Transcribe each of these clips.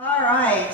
All right.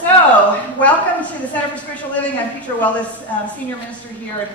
So, welcome to the Center for Spiritual Living. I'm Future Wellness Senior Minister here.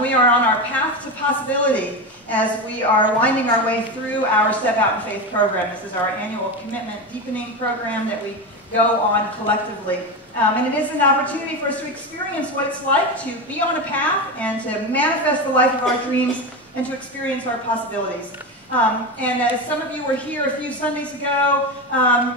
We are on our path to possibility as we are winding our way through our Step Out in Faith program. This is our annual commitment deepening program that we go on collectively. And it is an opportunity for us to experience what it's like to be on a path and to manifest the life of our dreams and to experience our possibilities. And as some of you were here a few Sundays ago,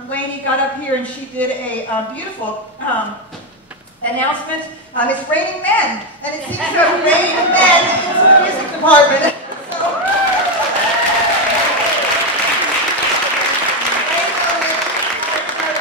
Lainey got up here and she did a beautiful announcement. It's raining men, and it seems to have rained men into the music department.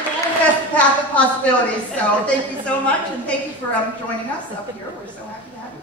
Manifest the path of possibilities. So thank you so much, and thank you for joining us up here. We're so happy to have you.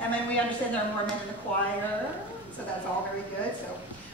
And then we understand there are more men in the choir. So that's all very good. So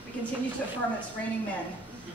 we continue to affirm that it's raining men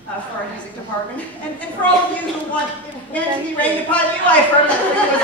for our music department. And for all of you who want men to be rained upon you, I affirm that for you as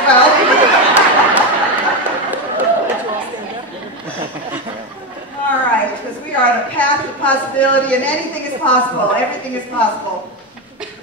well. All right, because we are on a path to possibility, and anything is possible. Everything is possible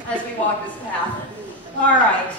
as we walk this path. All right,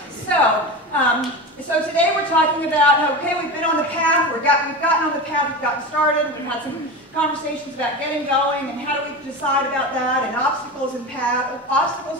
so today we're talking about, okay, we've been on the path, we've gotten on the path, we've gotten started, we've had some conversations about getting going and how do we decide about that, and obstacles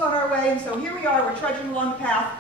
on our way, and so here we are, we're trudging along the path.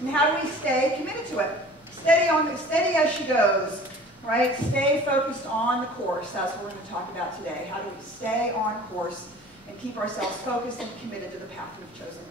And how do we stay committed to it? Steady as she goes, right? Stay focused on the course. That's what we're going to talk about today. How do we stay on course and keep ourselves focused and committed to the path we've chosen?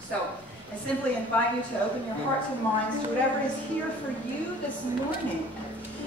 So, I simply invite you to open your hearts and minds to whatever is here for you this morning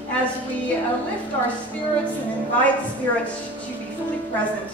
as we lift our spirits and invite spirits to be fully present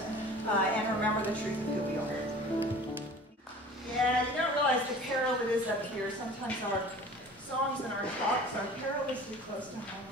and remember the truth of who we are. Yeah, you don't realize the peril it is up here. Sometimes our songs and our talks are perilously close to home.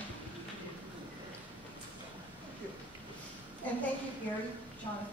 Thank you. And thank you, Gary, Jonathan.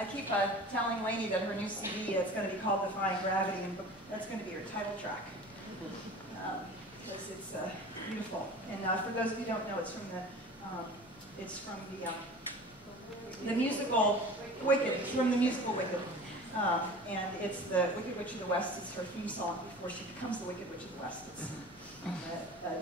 I keep telling Lainey that her new CD is going to be called Defying Gravity, and that's going to be her title track. Because it's beautiful. And for those of you who don't know, it's from the musical Wicked. It's from the musical Wicked. And it's the Wicked Witch of the West. It's her theme song before she becomes the Wicked Witch of the West. It's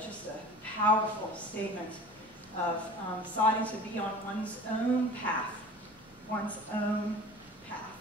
just a powerful statement of deciding to be on one's own path. One's own path.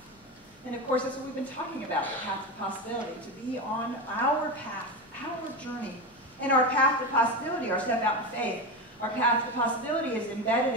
And of course, that's what we've been talking about, the path to possibility, to be on our path, our journey. And our path to possibility, our step out in faith, our path to possibility is embedded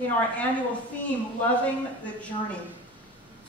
in our annual theme, loving the journey.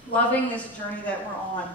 Loving this journey that we're on.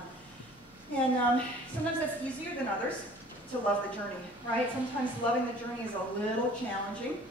And sometimes that's easier than others to love the journey, right? Sometimes loving the journey is a little challenging.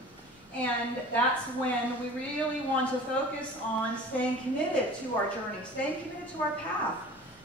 And that's when we really want to focus on staying committed to our journey, staying committed to our path,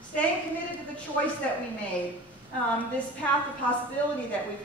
staying committed to the choice that we made, this path of possibility that we've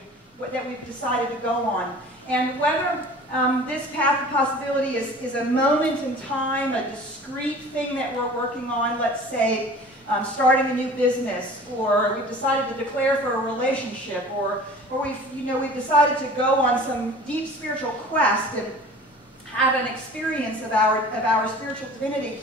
decided to go on. And whether this path of possibility is a moment in time, a discrete thing that we're working on, let's say starting a new business, or we've decided to declare for a relationship, or we've decided to go on some deep spiritual quest and have an experience of our spiritual divinity.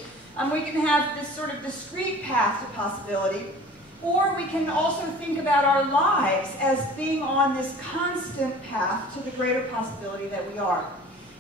We can have this sort of discrete path to possibility, or we can also think about our lives as being on this constant path to the greater possibility that we are.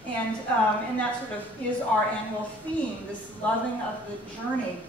And that sort of is our annual theme, this loving of the journey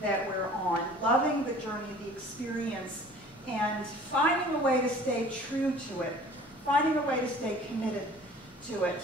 that we're on, loving the journey, the experience, and finding a way to stay true to it, finding a way to stay committed to it.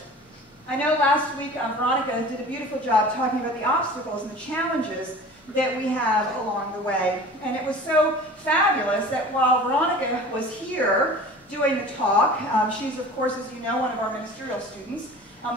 I know last week Veronica did a beautiful job talking about the obstacles and the challenges that we have along the way. And it was so fabulous that while Veronica was here doing the talk, she's, of course, as you know, one of our ministerial students.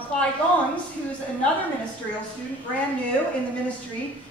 Clyde Goings, who's another ministerial student, brand new in the ministry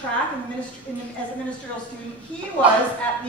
track, as a ministerial student, he was at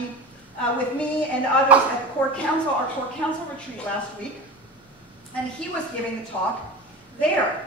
with me and others at the our core council retreat last week, and he was giving the talk there.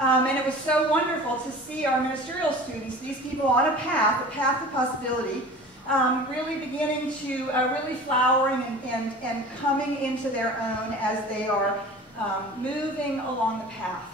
And it was so wonderful to see our ministerial students, these people on a path of possibility, really beginning to, really flowering and coming into their own as they are moving along the path.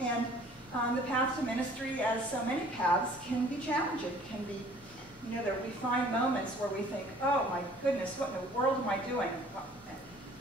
And the path to ministry, as so many paths, can be challenging, can be, you know, that we find moments where we think, oh my goodness, what in the world am I doing?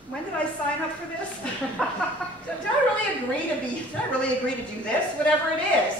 When did I sign up for this? Did I really agree to do this? Whatever it is.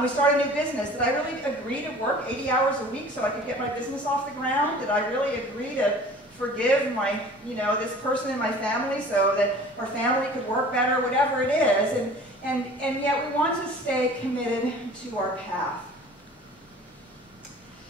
We started a new business. Did I really agree to work 80 hours a week so I could get my business off the ground? Did I really agree to forgive my, you know, this person in my family so that our family could work better? Whatever it is. And yet we want to stay committed to our path.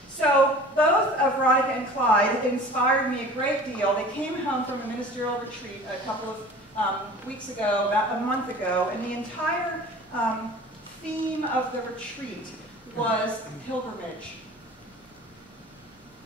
So both of Veronica and Clyde inspired me a great deal. They came home from a ministerial retreat a couple of weeks ago, about a month ago, and the entire theme of the retreat was pilgrimage.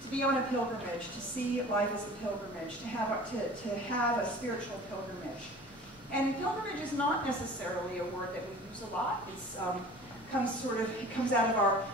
To be on a pilgrimage, to see life as a pilgrimage, to have a spiritual pilgrimage. And pilgrimage is not necessarily a word that we use a lot. It comes out of our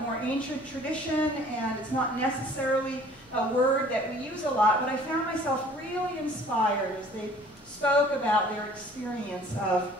more ancient tradition, and it's not necessarily a word that we use a lot, but I found myself really inspired as they spoke about their experience of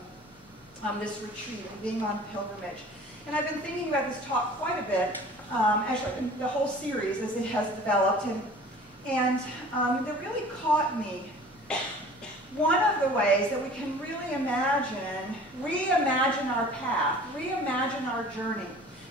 this retreat and being on pilgrimage. And I've been thinking about this talk quite a bit, actually the whole series as it has developed, and that really caught me. One of the ways that we can really reimagine our path, reimagine our journey,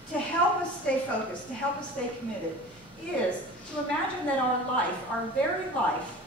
to help us stay focused, to help us stay committed, is to imagine that our life, our very life,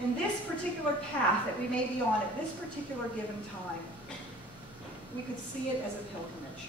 and this particular path that we may be on at this particular given time, we could see it as a pilgrimage.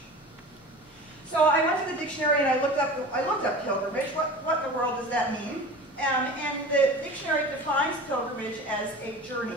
So I went to the dictionary and I looked up pilgrimage. What in the world does that mean? And the dictionary defines pilgrimage as a journey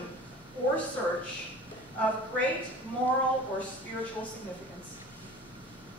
or search of great moral or spiritual significance.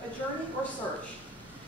A journey or search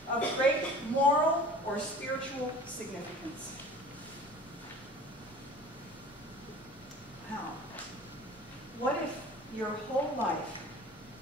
of great moral or spiritual significance. Wow. What if your whole life,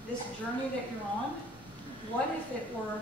this journey that you're on, what if it were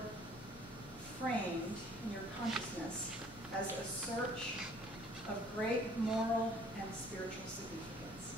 framed in your consciousness as a search of great moral and spiritual significance?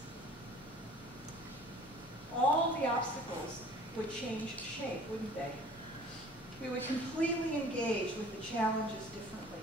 All the obstacles would change shape, wouldn't they? We would completely engage with the challenges differently.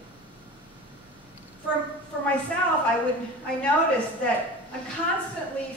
For myself, I noticed that I'm constantly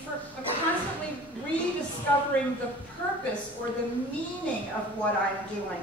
rediscovering the purpose or the meaning of what I'm doing.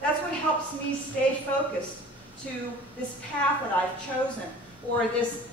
That's what helps me stay focused to this path that I've chosen, or this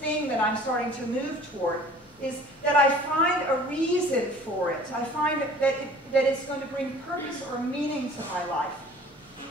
thing that I'm starting to move toward, is that I find a reason for it. I find that it's going to bring purpose or meaning to my life.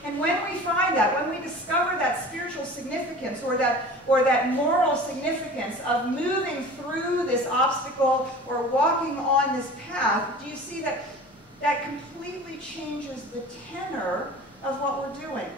And when we find that, when we discover that spiritual significance or that moral significance of moving through this obstacle or walking on this path, do you see that that completely changes the tenor of what we're doing?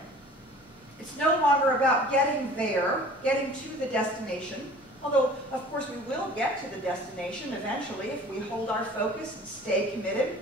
It's no longer about getting there, getting to the destination, although, of course, we will get to the destination eventually if we hold our focus and stay committed.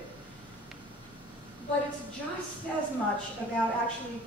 But it's just as much about actually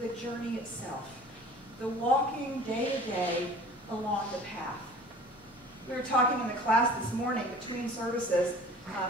the journey itself, the walking day to day along the path. We were talking in the class this morning between services.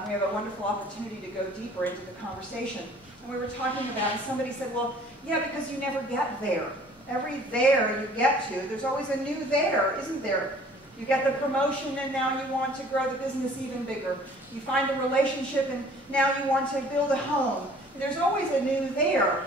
We have a wonderful opportunity to go deeper into the conversation. And we were talking about, and somebody said, well, yeah, because you never get there. Every there you get to, there's always a new there, isn't there? You get the promotion and now you want to grow the business even bigger. You find a relationship and now you want to build a home. There's always a new there.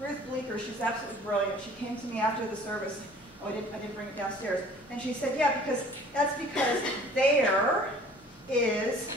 Ruth Bleeker, she's absolutely brilliant. She came to me after the service. Oh, I didn't bring it downstairs. And she said, yeah, because there is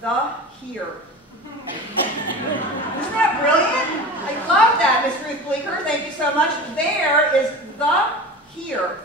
the here. Isn't that brilliant? I love that, Miss Ruth Bleeker. Thank you so much. There is the here.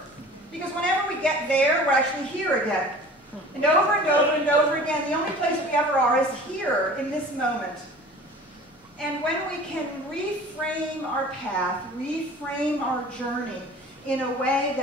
Because whenever we get there, we're actually here again. And over and over and over again, the only place we ever are is here in this moment. And when we can reframe our path, reframe our journey in a way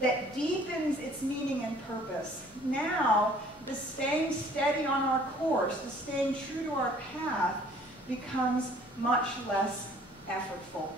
that deepens its meaning and purpose, now the staying steady on our course, the staying true to our path, becomes much less effortful.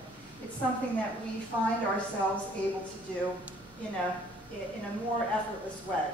It's something that we find ourselves able to do in a more effortless way.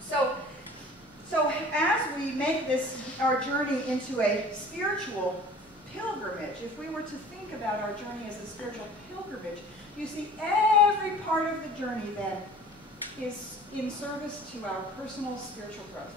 So So as we make this, our journey into a spiritual pilgrimage, if we were to think about our journey as a spiritual pilgrimage, you see every part of the journey then is in service to our personal spiritual growth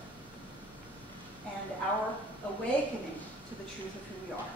and our awakening to the truth of who we are.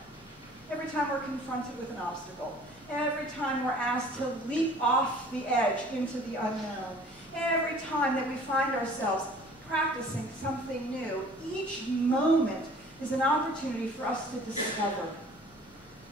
Every time we're confronted with an obstacle, every time we're asked to leap off the edge into the unknown, every time that we find ourselves practicing something new, each moment is an opportunity for us to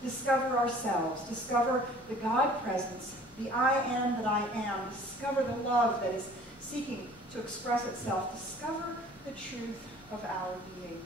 discover ourselves, discover the God presence, the I am that I am, discover the love that is seeking to express itself, discover the truth of our being.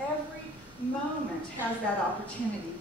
Every moment has that opportunity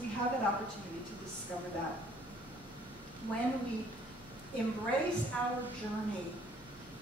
we have that opportunity to discover that. When we embrace our journey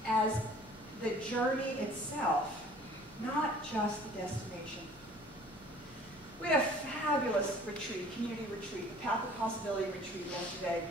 as the journey itself, not just the destination. We had a fabulous retreat, community retreat, the Path of Possibility retreat yesterday.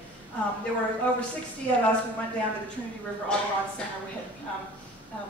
There were over 60 of us. We went down to the Trinity River Audubon Center.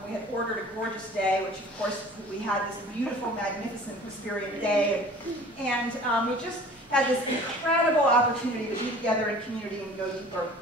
We had ordered a gorgeous day, which of course we had this beautiful, magnificent Hesperian day. And we just had this incredible opportunity to be together in community and go deeper.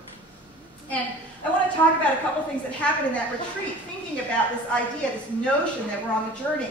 And I want to talk about a couple things that happened in that retreat, thinking about this idea, this notion that we're on the journey,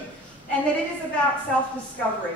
and that it is about self-discovery.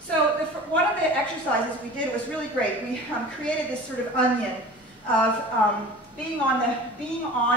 So one of the exercises we did was really great. We created this sort of onion of being on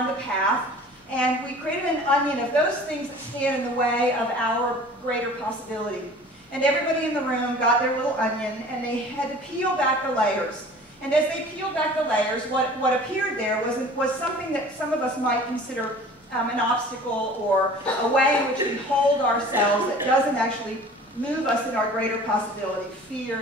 the path, and we created an onion of those things that stand in the way of our greater possibility. And everybody in the room got their little onion, and they had to peel back the layers. And as they peeled back the layers, what appeared there was something that some of us might consider an obstacle or a way in which we hold ourselves that doesn't actually move us in our greater possibility, fear,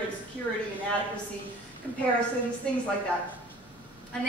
insecurity, inadequacy, comparisons, things like that. And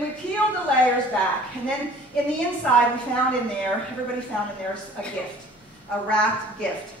we peeled the layers back, and then in the inside everybody found in there a gift, a wrapped gift.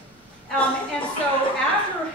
And so after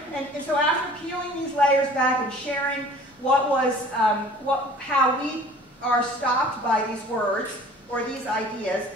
peeling these layers back and sharing how we are stopped by these words or these ideas,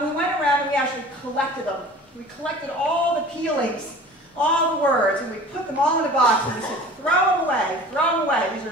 we went around and we actually collected them. We collected all the peelings, all the words, and we put them all in a box and we said, throw them away, throw them away. These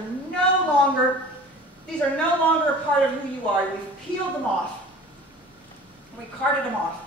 are no longer a part of who you are. We've peeled them off. And we carted them off.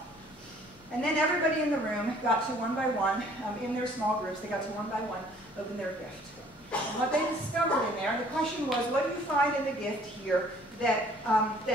And then everybody in the room got to one by one, in their small groups, they got to one by one open their gift. And what they discovered in there, the question was, what do you find in the gift here that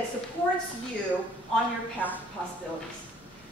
supports you on your path to possibilities?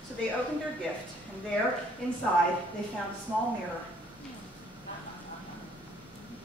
So they opened their gift, and there inside they found a small mirror.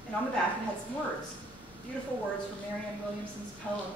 And on the back it had some words, beautiful words from Marianne Williamson's poem.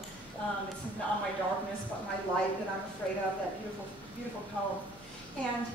It's not my darkness, but my light that I'm afraid of, that beautiful, beautiful poem. And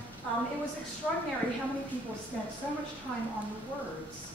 it was extraordinary how many people spent so much time on the words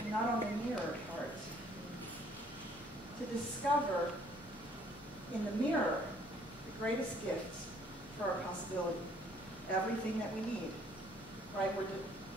and not on the mirror part, to discover in the mirror the greatest gifts for our possibility, everything that we need, right?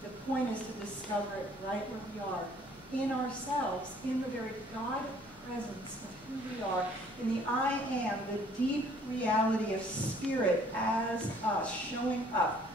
The point is to discover it right where we are, in ourselves, in the very God presence of who we are, in the I am, the deep reality of spirit as us, showing up,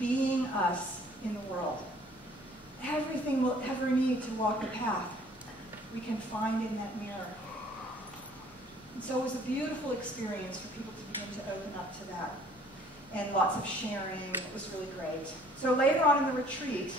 being us in the world. Everything we'll ever need to walk the path, we can find in that mirror. And so it was a beautiful experience for people to begin to open up to that. And lots of sharing. It was really great. So later on in the retreat,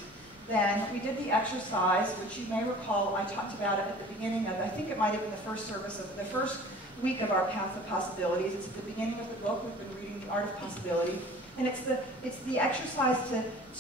then we did the exercise, which you may recall I talked about it at the beginning of, I think it might have been the first service of the first week of our Path of Possibilities. It's at the beginning of the book. We've been reading The Art of Possibility. And it's the exercise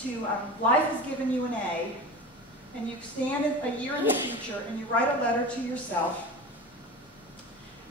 to life has given you an A, and you stand a year in the future and you write a letter to yourself.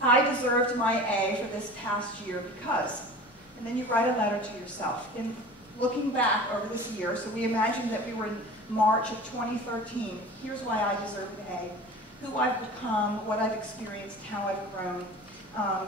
I deserved my A for this past year because, and then you write a letter to yourself. In looking back over this year, so we imagined that we were in March of 2013. Here's why I deserve an A. Who I've become, what I've experienced, how I've grown,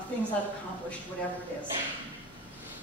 things I've accomplished, whatever it is.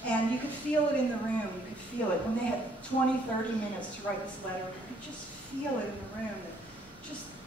And you could feel it in the room. You could feel it. When they had 20, 30 minutes to write this letter, you could just feel it in the room.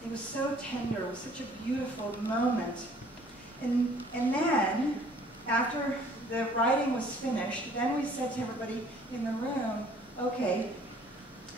It was so tender. It was such a beautiful moment. And then, after the writing was finished, then we said to everybody in the room, okay,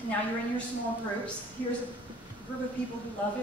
now you're in your small groups. Here's a group of people who love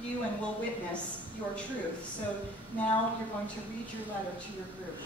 you and will witness your truth. So now you're going to read your letter to your group.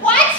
What?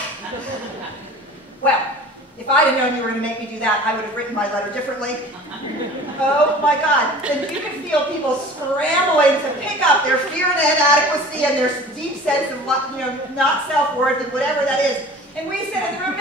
Well, if I'd have known you were going to make me do that, I would have written my letter differently. Oh my God. Then you can feel people scrambling to pick up their fear and inadequacy and their deep sense of, not self-worth and whatever that is. And we said in the room,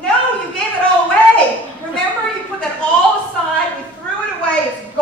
no, you gave it all away. Remember, you put that all aside, we threw it away, it's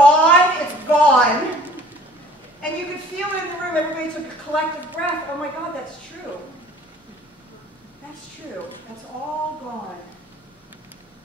gone. And you could feel it in the room, everybody took a collective breath. Oh my God, that's true. That's true. That's all gone.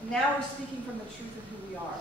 And now we're speaking from the truth of who we are.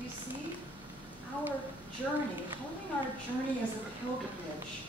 You see, our journey, holding our journey as a pilgrimage,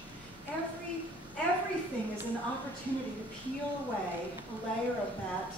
everything is an opportunity to peel away a layer of that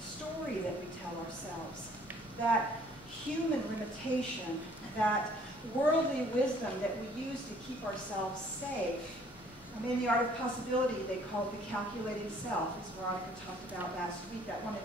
story that we tell ourselves, that human limitation, that worldly wisdom that we use to keep ourselves safe. In The Art of Possibility, they call it the calculating self, as Veronica talked about last week. That one,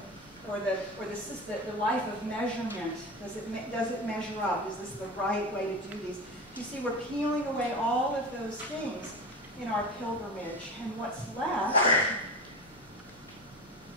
or the life of measurement. Does it measure up? Is this the right way to do these? You see, we're peeling away all of those things in our pilgrimage, and what's left?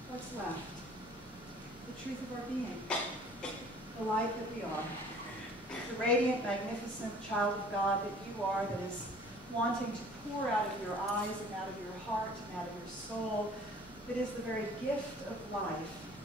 What's left? The truth of our being, the light that we are, the radiant, magnificent child of God that you are, that is wanting to pour out of your eyes and out of your heart and out of your soul, that is the very gift of life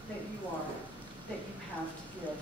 that you are, that you have to give.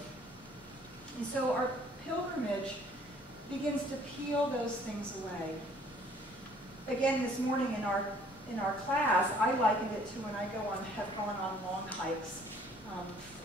And so our pilgrimage begins to peel those things away. Again, this morning in our class, I likened it to when I have gone on long hikes,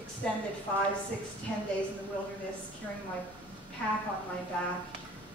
extended 5, 6, 10 days in the wilderness, carrying my pack on my back.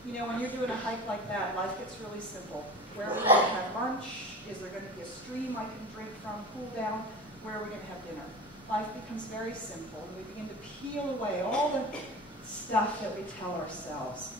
When you're doing a hike like that, life gets really simple. Where are we going to have lunch? Is there going to be a stream I can drink from, cool down? Where are we going to have dinner? Life becomes very simple, and we begin to peel away all the stuff that we tell ourselves.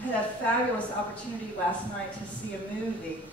I had a fabulous opportunity last night to see a movie.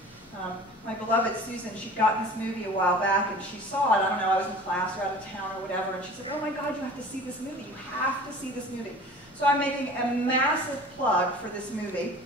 My beloved Susan, she'd gotten this movie a while back, and she saw it. I don't know, I was in class or out of town or whatever, and she said, oh my God, you have to see this movie. You have to see this movie. So I'm making a massive plug for this movie.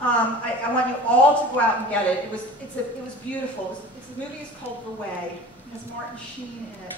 I want you all to go out and get it. It was beautiful. The movie is called The Way. It has Martin Sheen in it.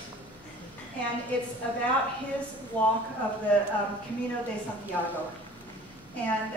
And it's about his walk of the Camino de Santiago. And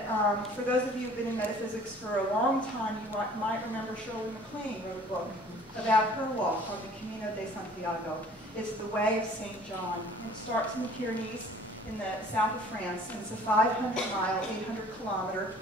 for those of you who've been in metaphysics for a long time, you might remember Shirley MacLaine wrote a book about her walk called the Camino de Santiago. It's the Way of St. John. And it starts in the Pyrenees in the south of France, and it's a 500-mile, 800-kilometer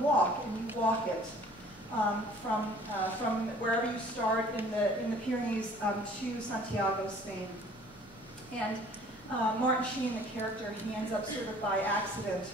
walk, and you walk it from wherever you start in the Pyrenees to Santiago, Spain. And Martin Sheen, the character, he ends up sort of by accident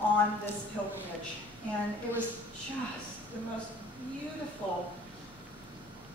on this pilgrimage. And it was just the most beautiful,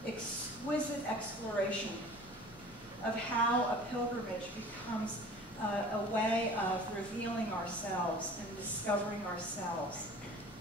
exquisite exploration of how a pilgrimage becomes a way of revealing ourselves and discovering ourselves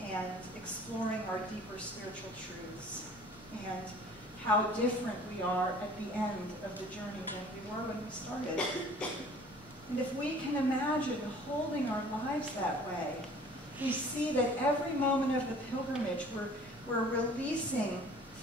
and exploring our deeper spiritual truths and how different we are at the end of the journey than we were when we started. And if we can imagine holding our lives that way, we see that every moment of the pilgrimage we're releasing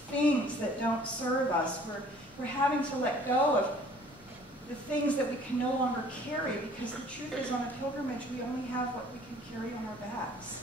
things that don't serve us. We're having to let go of the things that we can no longer carry, because the truth is, on a pilgrimage we only have what we can carry on our backs.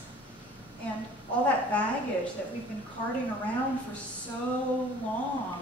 And all that baggage that we've been carting around for so long,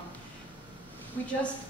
we just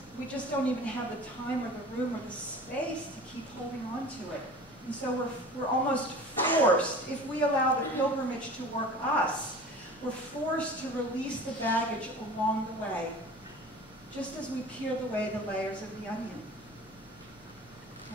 don't even have the time or the room or the space to keep holding on to it. And so we're almost forced, if we allow the pilgrimage to work us, we're forced to release the baggage along the way, just as we peel away the layers of the onion.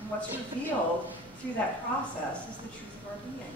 And what's revealed through that process is the truth of our being,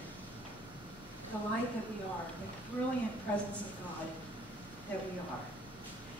the light that we are, the brilliant presence of God that we are.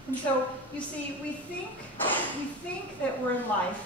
And so, you see, we think that we're in life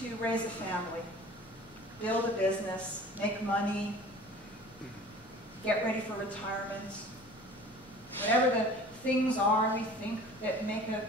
to raise a family, build a business, make money, get ready for retirement, whatever the things are we think that make a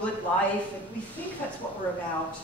good life, and we think that's what we're about.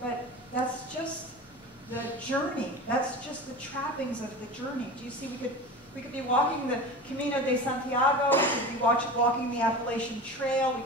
But that's just the journey. That's just the trappings of the journey. Do you see? We could be walking the Camino de Santiago. We could be walking the Appalachian Trail. We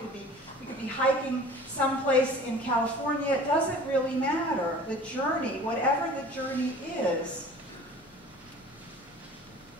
could be hiking someplace in California. It doesn't really matter. The journey, whatever the journey is,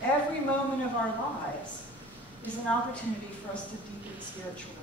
every moment of our lives is an opportunity for us to deepen spiritually.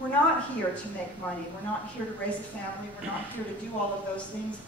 We're not here to make money. We're not here to raise a family. We're not here to do all of those things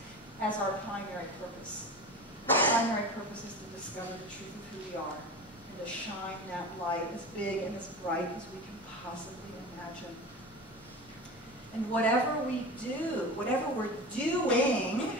as our primary purpose. Our primary purpose is to discover the truth of who we are and to shine that light as big and as bright as we can possibly imagine. And whatever we do, whatever we're doing,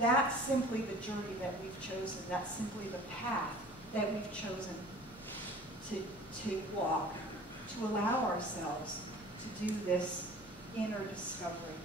that's simply the journey that we've chosen. That's simply the path that we've chosen to walk, to allow ourselves to do this inner discovery.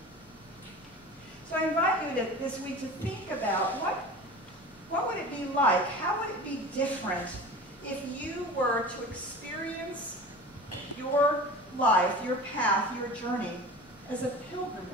So I invite you this week to think about what would it be like, how would it be different if you were to experience your life, your path, your journey as a pilgrimage.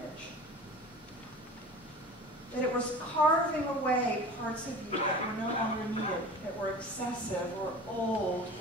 That it was carving away parts of you that were no longer needed, that were excessive or old,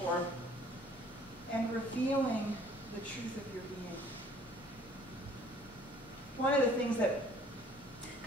and revealing the truth of your being. One of the things that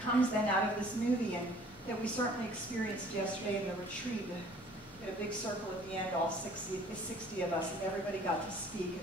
comes then out of this movie, and that we certainly experienced yesterday in the retreat, we had a big circle at the end, all 60 of us, and everybody got to speak. And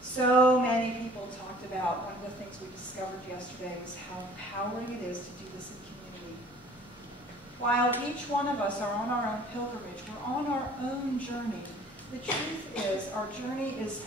so many people talked about, one of the things we discovered yesterday was how empowering it is to do this in community. While each one of us are on our own pilgrimage, we're on our own journey. The truth is, our journey is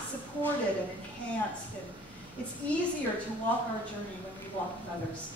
supported and enhanced, and it's easier to walk our journey when we walk with others,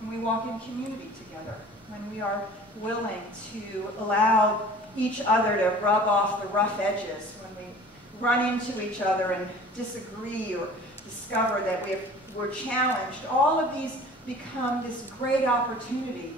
when we walk in community together, when we are willing to allow each other to rub off the rough edges, when we run into each other and disagree or discover that we're challenged. All of these become this great opportunity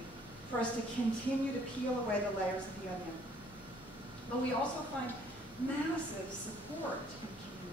for us to continue to peel away the layers of the onion. But we also find massive support in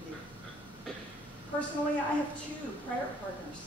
community. Personally, I have 2 prayer partners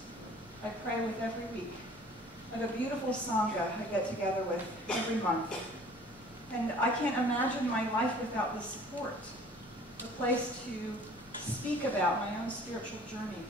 I pray with every week. I have a beautiful Sangha I get together with every month. And I can't imagine my life without this support. A place to speak about my own spiritual journey,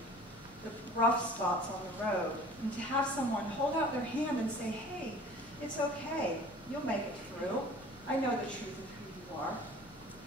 the rough spots on the road, and to have someone hold out their hand and say, hey, it's okay, you'll make it through. I know the truth of who you are.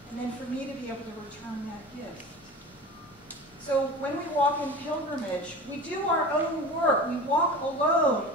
And then for me to be able to return that gift. So when we walk in pilgrimage, we do our own work. We walk alone,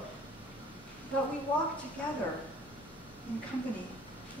but we walk together in company,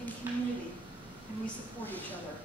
in community, and we support each other.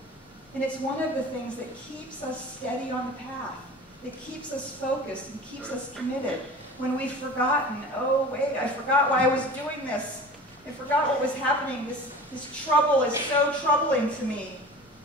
And it's one of the things that keeps us steady on the path, that keeps us focused and keeps us committed. When we've forgotten, oh wait, I forgot why I was doing this. I forgot what was happening. This trouble is so troubling to me.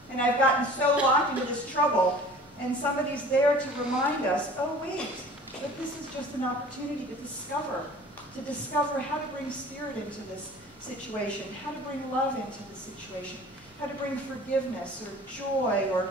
And I've gotten so locked into this trouble. And somebody's there to remind us, oh wait, but this is just an opportunity to discover how to bring spirit into this situation, how to bring love into the situation, how to bring forgiveness or joy or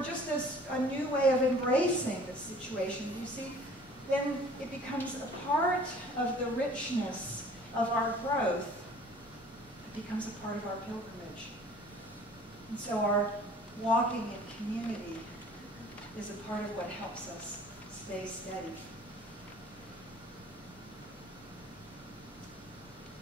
just as a new way of embracing the situation. You see, then it becomes a part of the richness of our growth. It becomes a part of our pilgrimage. And so our walking in community is a part of what helps us stay steady.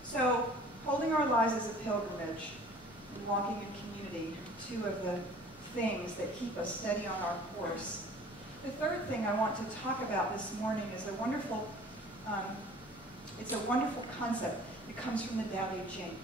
So, holding our lives as a pilgrimage and walking in community are 2 of the things that keep us steady on our course. The third thing I want to talk about this morning is a wonderful concept. It comes from the Tao Te Ching.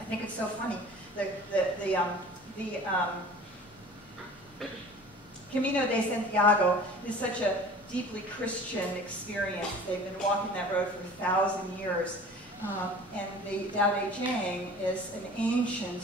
I think it's so funny. The Camino de Santiago is such a deeply Christian experience. They've been walking that road for 1,000 years. And the Tao Te Ching is an ancient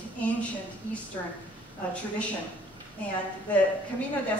Eastern tradition. And the Camino de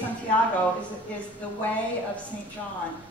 Santiago is the way of St. John.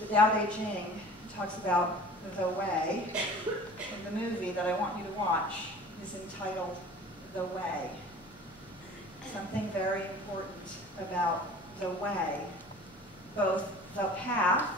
The Tao Te Ching talks about The Way, in the movie that I want you to watch, is entitled The Way. Something very important about the way, both the path,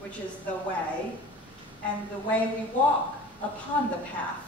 which is the way, and the way we walk upon the path,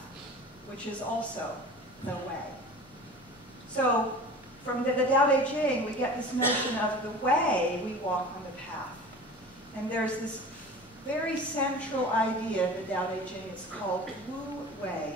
which is also the way. So from the Tao Te Ching, we get this notion of the way we walk on the path. And there's this very central idea in the Tao Te Ching. It's called Wu Wei.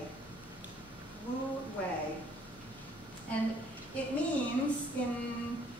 Wu Wei. And it means,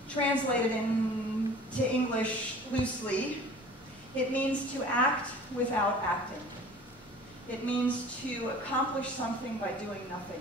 translated into English loosely, it means to act without acting. It means to accomplish something by doing nothing.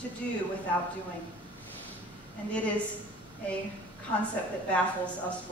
To do without doing. And it is a concept that baffles us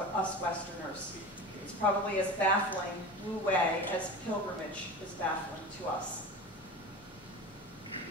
Westerners. It's probably as baffling, Wu Wei, as pilgrimage is baffling to us.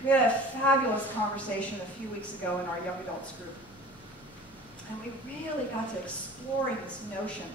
We had a fabulous conversation a few weeks ago in our young adults group. And we really got to exploring this notion.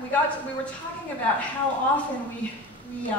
We were talking about how often we do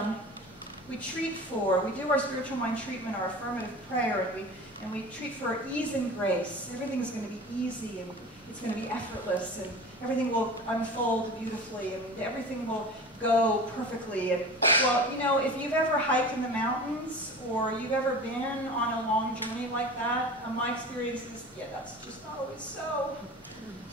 our spiritual mind treatment, our affirmative prayer, and we treat for ease and grace. Everything's going to be easy, and it's going to be effortless, and everything will unfold beautifully, and everything will go perfectly. And, well, you know, if you've ever hiked in the mountains, or you've ever been on a long journey like that, my experience is, yeah, that's just not always so.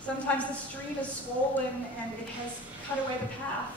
Sometimes the stream is swollen, and it has cut away the path.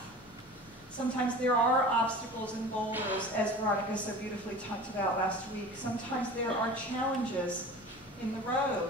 Sometimes there are obstacles and boulders, as Veronica so beautifully talked about last week. Sometimes there are challenges in the road.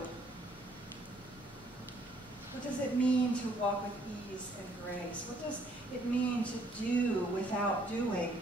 What does it mean to walk with ease and grace? What does it mean to do without doing?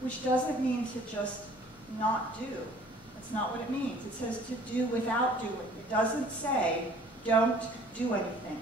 Which doesn't mean to just not do. That's not what it means. It says to do without doing. It doesn't say don't do anything.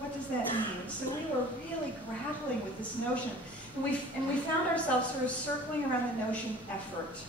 What does that mean? So we were really grappling with this notion. And we found ourselves sort of circling around the notion effort.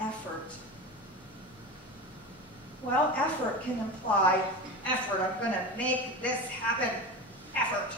Effort. Well, effort can imply effort. I'm going to make this happen. Effort.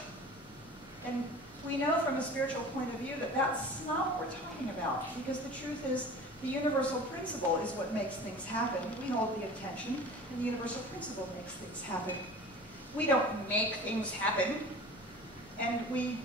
And we know from a spiritual point of view that that's not what we're talking about. Because the truth is, the universal principle is what makes things happen. We hold the intention, and the universal principle makes things happen. We don't make things happen, and we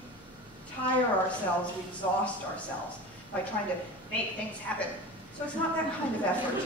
tire ourselves, we exhaust ourselves by trying to make things happen. So it's not that kind of effort.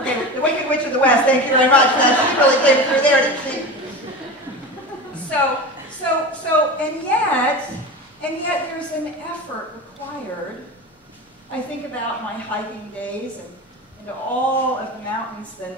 Okay, the Wicked Witch of the West, thank you very much. She really came through there, didn't she? And yet there's an effort required. I think about my hiking days and all of the mountains and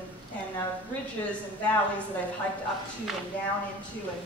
ridges and valleys that I've hiked up to and down into. And,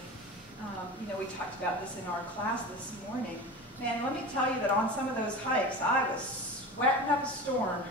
you know, we talked about this in our class this morning. Man, let me tell you that on some of those hikes, I was sweating up a storm.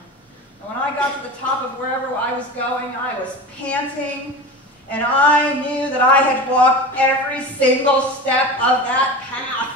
And when I got to the top of wherever I was going, I was panting. And I knew that I had walked every single step of that path.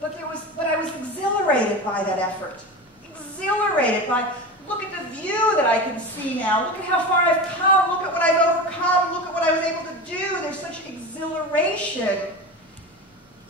But I was exhilarated by that effort. Exhilarated by, look at the view that I can see now. Look at how far I've come. Look at what I've overcome. Look at what I was able to do. There's such exhilaration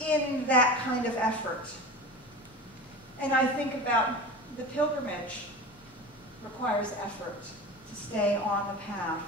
in that kind of effort. And I think about the pilgrimage requires effort to stay on the path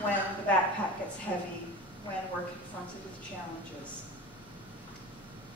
when the backpack gets heavy, when we're confronted with challenges.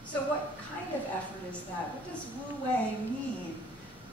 So what kind of effort is that? What does Wu Wei mean?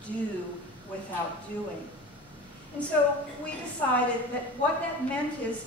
Do without doing. And so we decided that what that meant is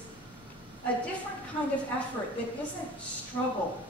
a different kind of effort that isn't struggle.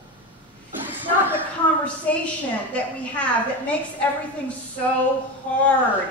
It's not the conversation that we have that makes everything so hard.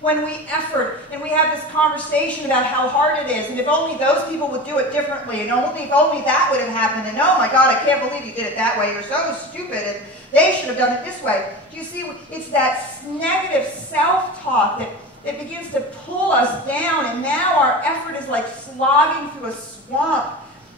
When we effort and we have this conversation about how hard it is, and if only those people would do it differently, and if only that would have happened, and oh my God, I can't believe you did it that way, you're so stupid, and they should have done it this way. Do you see, it's that negative self-talk that begins to pull us down, and now our effort is like slogging through a swamp,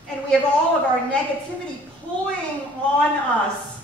and we have all of our negativity pulling on us,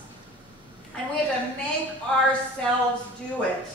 and we have to make ourselves do it.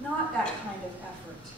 Not that kind of effort.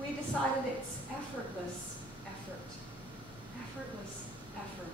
We decided it's effortless effort. effortless effort.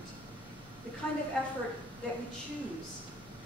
The kind of effort that we choose.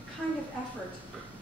The kind of effort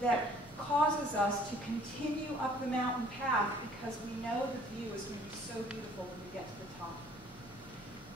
that causes us to continue up the mountain path because we know the view is going to be so beautiful when we get to the top.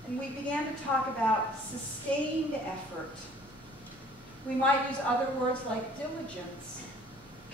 And we began to talk about sustained effort. We might use other words like diligence,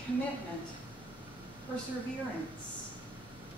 commitment, perseverance,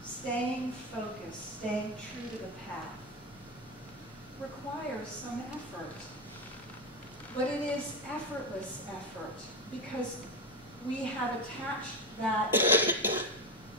staying focused, staying true to the path. Requires some effort. But it is effortless effort because we have attached that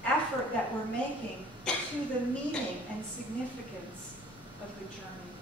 effort that we're making to the meaning and significance of the journey.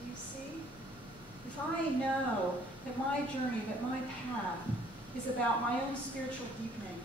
Do you see? If I know that my journey, that my path is about my own spiritual deepening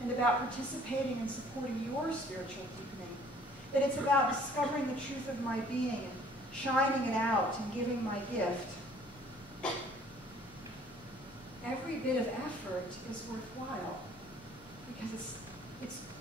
and about participating and supporting your spiritual deepening, that it's about discovering the truth of my being and shining it out and giving my gift, every bit of effort is worthwhile because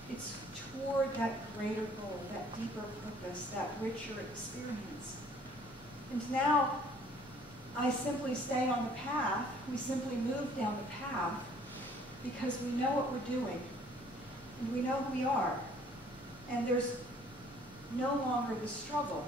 it's toward that greater goal, that deeper purpose, that richer experience. And now I simply stay on the path. We simply move down the path because we know what we're doing and we know who we are. And there's no longer the struggle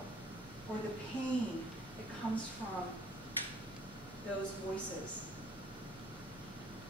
or the pain that comes from those voices.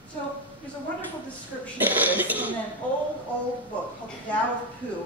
So there's a wonderful description of this in an old book called The Tao of Pooh.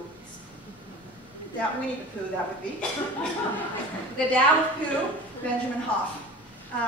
Winnie the Pooh, that would be. The Tao of Pooh, Benjamin Hoff.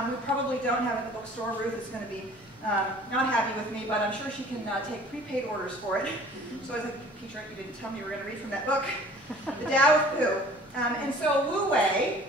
We probably don't have it in the bookstore. Ruth is going to be not happy with me, but I'm sure she can take prepaid orders for it. So I was like, Peter, you didn't tell me you were going to read from that book. The Tao of Pooh. And so Wu Wei,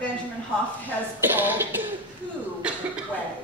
Benjamin Hoff has called Pooh Wei.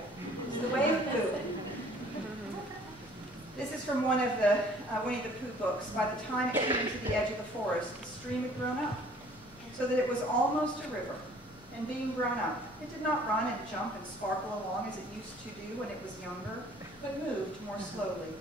It's the way of Pooh. This is from one of the Winnie the Pooh books. By the time it came to the edge of the forest, the stream had grown up, so that it was almost a river. And being grown up, it did not run and jump and sparkle along as it used to do when it was younger, but moved more slowly.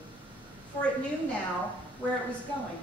For it knew now where it was going,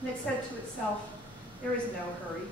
and it said to itself, "There is no hurry.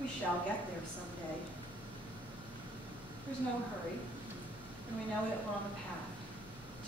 We shall get there someday." There's no hurry, and we know that we're on the path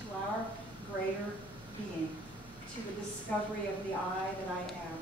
to our greater being, to the discovery of the I that I am,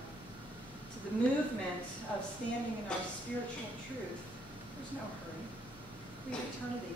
to the movement of standing in our spiritual truth. There's no hurry. We have eternity.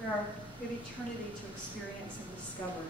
We have eternity to experience and discover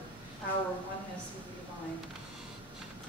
our oneness with the divine.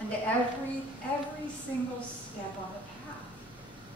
And every single step on the path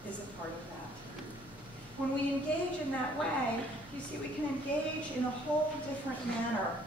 is a part of that. When we engage in that way, you see, we can engage in a whole different manner.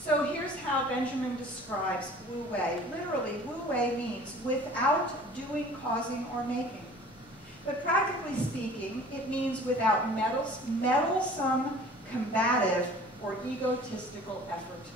So here's how Benjamin describes Wu Wei. Literally, Wu Wei means without doing, causing, or making. But practically speaking, it means without meddlesome, combative, or egotistical effort.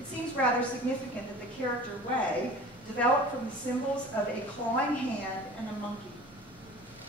It seems rather significant that the character Wei developed from the symbols of a clawing hand and a monkey,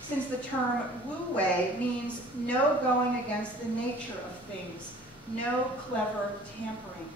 since the term Wu Wei means no going against the nature of things, no clever tampering,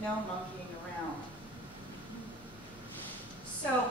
no monkeying around. So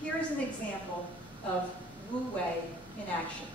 here's an example of Wu Wei in action,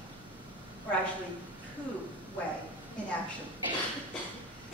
or actually Pooh Wei in action.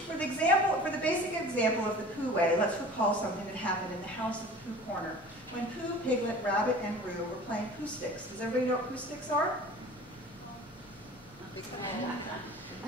For the basic example of the Pooh Wei, let's recall something that happened in the house of Pooh Corner when Pooh, Piglet, Rabbit, and Roo were playing Pooh Sticks. Does everybody know what Pooh Sticks are?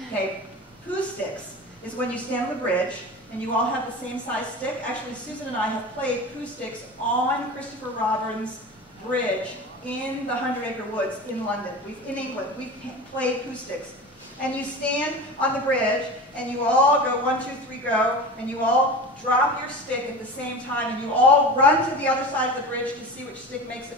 Okay, Pooh Sticks is when you stand on the bridge and you all have the same size stick. Actually, Susan and I have played Pooh Sticks on Christopher Robin's bridge in the 100 Acre Woods in London. In England, we've played Pooh Sticks. And you stand on the bridge, and you all go 1, 2, 3, go, and you all drop your stick at the same time, and you all run to the other side of the bridge to see which stick makes it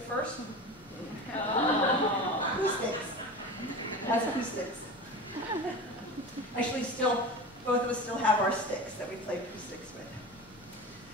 first. Oh. Pooh Sticks. That's Pooh Sticks. Actually, both of us still have our sticks that we play Pooh Sticks with.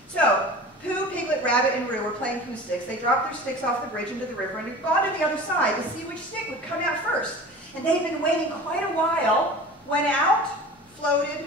So, Pooh, Piglet, Rabbit, and Roo were playing Pooh Sticks. They dropped their sticks off the bridge into the river and had gone to the other side to see which stick would come out first. And they'd been waiting quite a while when out floated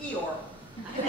Eeyore. Eeyore?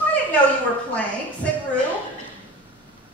I didn't know you were playing, said Roo.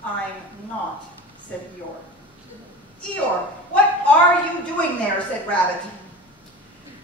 I'm not, said Eeyore. Eeyore, what are you doing there, said Rabbit.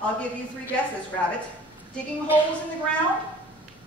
I'll give you 3 guesses, Rabbit. Digging holes in the ground?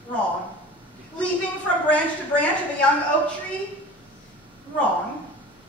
Wrong. Leaping from branch to branch of a young oak tree? Wrong.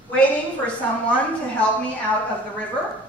Waiting for someone to help me out of the river?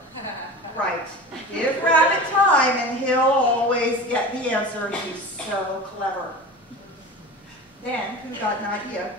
Right. Give Rabbit time and he'll always get the answer. He's so clever. Then Pooh got an idea.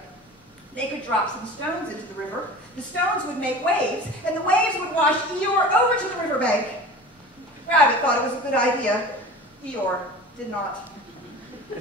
They could drop some stones into the river. The stones would make waves, and the waves would wash Eeyore over to the riverbank. Rabbit thought it was a good idea. Eeyore did not.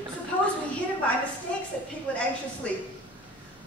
Suppose we hit him by mistake, said Piglet anxiously.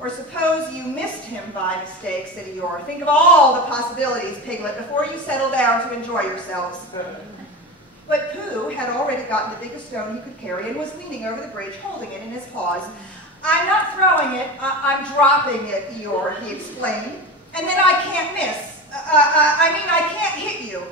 Or suppose you missed him by mistake, said Eeyore. Think of all the possibilities, Piglet, before you settle down to enjoy yourselves. But Pooh had already gotten the biggest stone he could carry and was leaning over the bridge, holding it in his paws. I'm not throwing it, I'm dropping it, Eeyore, he explained. And then I can't miss. I can't hit you.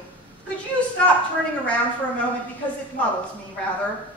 Could you stop turning around for a moment because it muddles me, rather?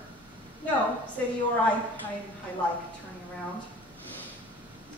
No, said Eeyore, I like turning around.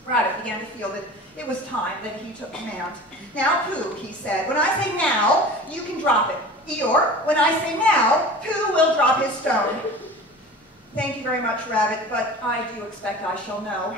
Rabbit began to feel that it was time that he took command. Now, Pooh, he said, when I say now, you can drop it. Eeyore, when I say now, Pooh will drop his stone. Thank you very much, Rabbit, but I do expect I shall know.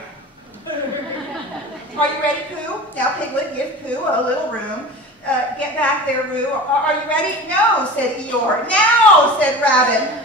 Are you ready, Pooh? Now, Piglet, give Pooh a little room. Get back there, Roo. Are you ready? No, said Eeyore. Now, said Rabbit.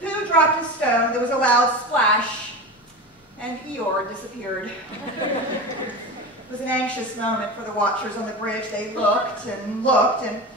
Pooh dropped his stone. There was a loud splash, and Eeyore disappeared. It was an anxious moment for the watchers on the bridge. They looked, and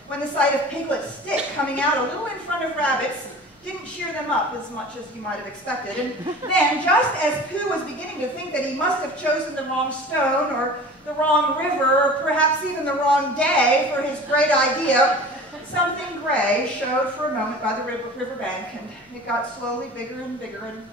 when the sight of Piglet's stick coming out a little in front of Rabbit's didn't cheer them up as much as you might have expected. And then, just as Pooh was beginning to think that he must have chosen the wrong stone, or the wrong river, or perhaps even the wrong day for his great idea, something gray showed for a moment by the riverbank, and it got slowly bigger and bigger, and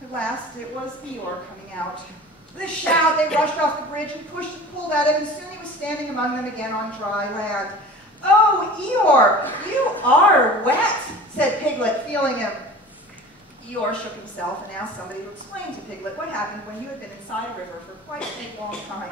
at last it was Eeyore coming out. With a shout, they rushed off the bridge and pushed and pulled at him, and soon he was standing among them again on dry land. Oh, Eeyore, you are wet, said Piglet, feeling him. Eeyore shook himself and asked somebody to explain to Piglet what happened when you had been inside a river for quite a long time.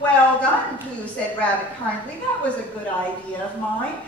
Well done, Pooh, said Rabbit kindly. That was a good idea of mine.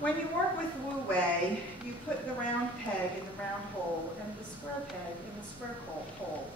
When you work with Wu Wei, you put the round peg in the round hole and the square peg in the square hole.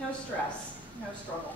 No stress, no struggle.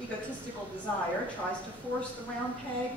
Egotistical desire tries to force the round peg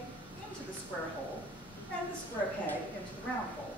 into the square hole and the square peg into the round hole.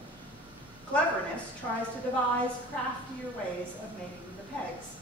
Cleverness tries to devise craftier ways of making the pegs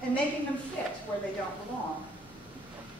and making them fit where they don't belong.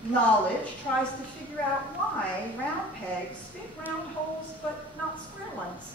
Knowledge tries to figure out why round pegs fit round holes but not square ones.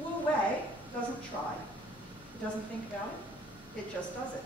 Wu Wei doesn't try. It doesn't think about it. It just does it.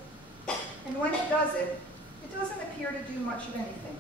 And when it does it, it doesn't appear to do much of anything,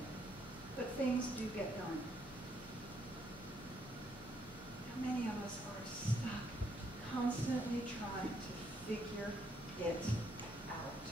but things do get done. How many of us are stuck, constantly trying to figure it out?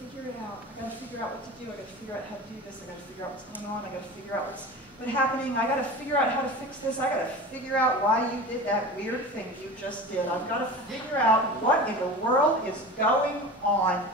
Figure it out. I gotta figure out what to do. I gotta figure out how to do this. I gotta figure out what's going on. I gotta figure out what's happening. I gotta figure out how to fix this. I gotta figure out why you did that weird thing you just did. I've gotta figure out what in the world is going on.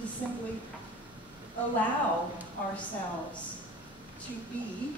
To simply allow ourselves to be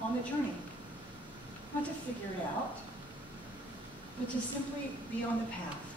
on the journey. Not to figure it out, but to simply be on the path.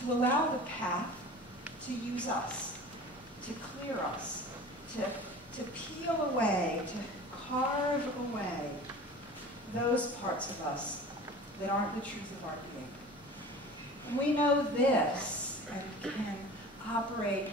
To allow the path to use us, to clear us, to peel away, to carve away those parts of us that aren't the truth of our being. And we know this and can operate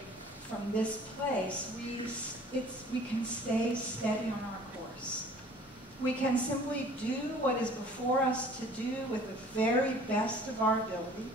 from this place. We can stay steady on our course. We can simply do what is before us to do with the very best of our ability,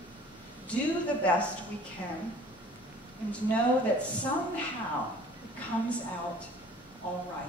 do the best we can, and know that somehow it comes out all right.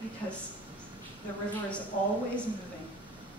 Because the river is always moving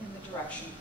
in the direction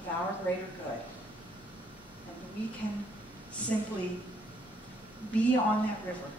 of our greater good. And we can simply be on that river.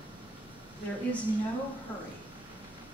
There is no hurry.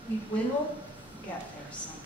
We will get there someday.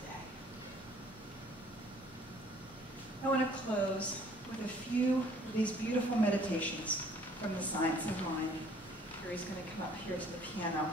I want to close with a few of these beautiful meditations from the Science of Mind. Gary's going to come up here to the piano.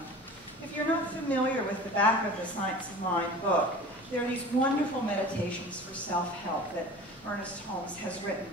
If you're not familiar with the back of the Science of Mind book, there are these wonderful meditations for self-help that Ernest Holmes has written.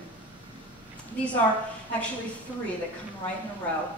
These are actually 3 that come right in a row.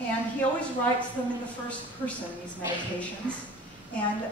And he always writes them in the first person, these meditations. And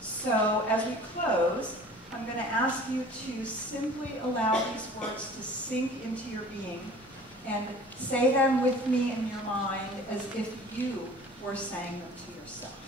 so as we close, I'm going to ask you to simply allow these words to sink into your being and say them with me in your mind as if you were saying them to yourself.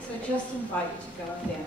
So just invite you to go within.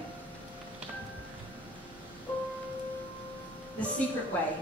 The secret way.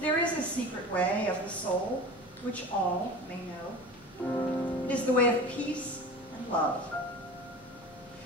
There is a secret way of the soul, which all may know. It is the way of peace and love.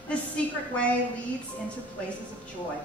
This secret way leads into places of joy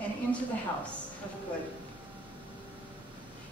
and into the house of good.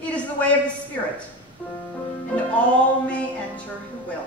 It is the way of the Spirit, and all may enter who will.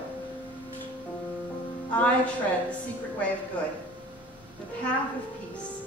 I tread the secret way of good, the path of peace,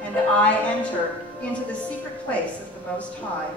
and I enter into the secret place of the Most High.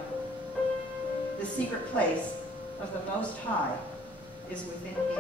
The secret place of the Most High is within me.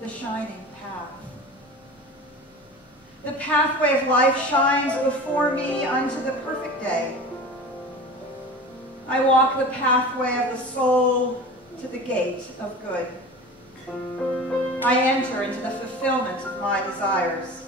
The shining path. The pathway of life shines before me unto the perfect day. I walk the pathway of the soul to the gate of good. I enter into the fulfillment of my desires.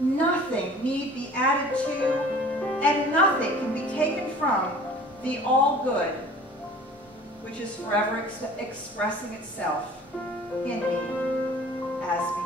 Nothing need be added to, and nothing can be taken from the all good, which is forever expressing itself in me, as me.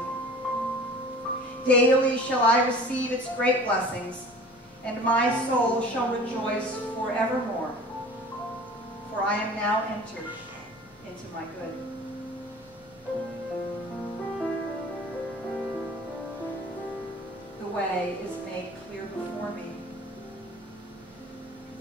Daily shall I receive its great blessings, and my soul shall rejoice forevermore, for I am now entered into my good. The way is made clear before me.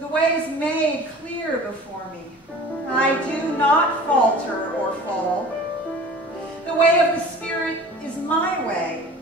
The way is made clear before me. I do not falter or fall. The way of the Spirit is my way,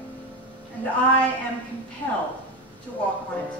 and I am compelled to walk on it.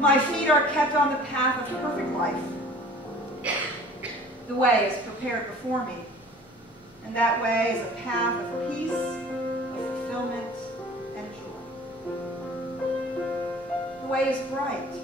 My feet are kept on the path of perfect life. The way is prepared before me, and that way is a path of peace, of fulfillment, and joy. The way is bright,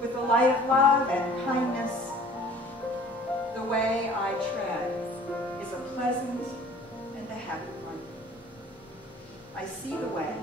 with the light of love and kindness. The way I tread is a pleasant and a happy one. I see the way,